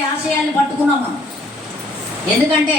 గారి ఆశయాన్ని పట్టుకున్నాం మనం. ఎందుకంటే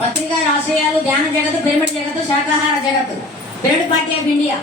పత్రిక గారి ఆశయాలు ధ్యాన జగత్తు, పిరమిడ్ జగత్తు, శాకాహార జగత్తు, పిరమిడ్ పార్టీ ఆఫ్ ఇండియా,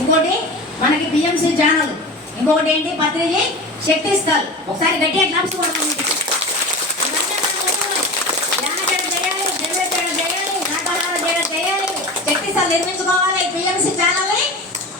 ఇంకోటి మనకి పిఎంసి ఛానల్, ఇంకొకటి ఏంటి పత్రిజీ శక్తి స్థల్. ఒకసారి గట్టిగా క్లాప్స్ కొడతాం. ధ్యాన జగత్ చేయాలి, పిరమిడ్ జగత్ చేయాలి, శాకాహార జగత్ చేయాలి, శక్తి స్థల్ నిర్మించుకోవాలి, పిఎంసి ఛానల్ని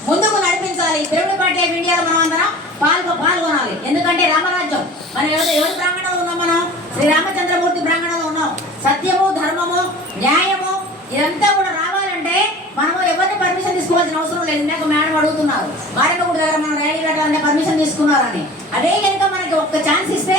ముందుకు నడిపించాలి. పిరమిడ్ పార్టీ ఆఫ్ ఇండియాలో మనం అందరం పాల్గొనాలి. ఎందుకంటే రామరాజ్యం మనం ఎవరి ప్రాంగణంలో ఉన్నాం? మనం శ్రీరామచంద్రమూర్తి ప్రాంగణంలో ఉన్నాం. సత్యము, ధర్మము, న్యాయము ఇదంతా కూడా రావాలంటే మనము ఎవరిని పర్మిషన్ తీసుకోవాల్సిన అవసరం లేదు. ఇందాక మేడం అడుగుతున్నారు, మారేడుగుడి దగ్గర మనం ర్యాలీ పెట్టాలంటే పర్మిషన్ తీసుకున్నారని. అదే కనుక మనకి ఒక్క ఛాన్స్ ఇస్తే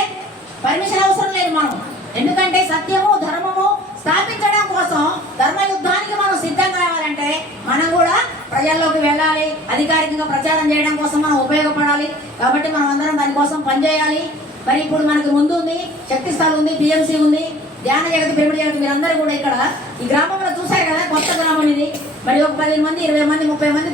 పర్మిషన్ అవసరం లేదు మనం. ఎందుకంటే సత్యము, ధర్మము స్థాపించడం కోసం ధర్మయుద్ధానికి మనం సిద్ధం కావాలంటే మనం కూడా ప్రజల్లోకి వెళ్ళాలి, అధికారికంగా ప్రచారం చేయడం కోసం మనం ఉపయోగపడాలి. కాబట్టి మనం అందరం దానికోసం పనిచేయాలి. మరి ఇప్పుడు మనకు ముందు ఉంది శక్తి స్థల్ ఉంది, పిఎంసి ఉంది, ధ్యాన జగత్, పిరమిడ్ జగత్. మీరందరూ కూడా ఇక్కడ ఈ గ్రామంలో చూశారు కదా, కొత్త గ్రామం ఇది. మరి ఒక 10 మంది, 20 మంది, 30 మంది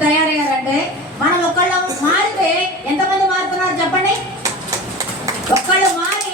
తయారయ్యారంటే మనం ఒక్కళ్ళు మారితే ఎంతమంది మారుతున్నారు చెప్పండి? ఒక్కళ్ళు మారి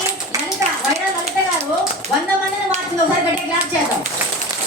వైరల్ లలిత గారు 100 మందిని మార్చింది. ఒకసారి గట్టిగా క్లాప్ చేద్దాం.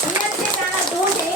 పిఎంసి ఛానల్ చూసి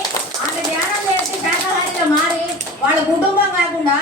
ఆమె ధ్యానం చేసి శాకాహారిగా మారి వాళ్ళ కుటుంబం కాకుండా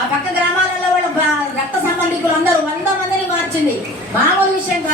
ఆ పక్క గ్రామాలలో వాళ్ళ రక్త సంబంధికులు అందరూ 100 మందిని మార్చింది. మామూలు విషయం కాదు.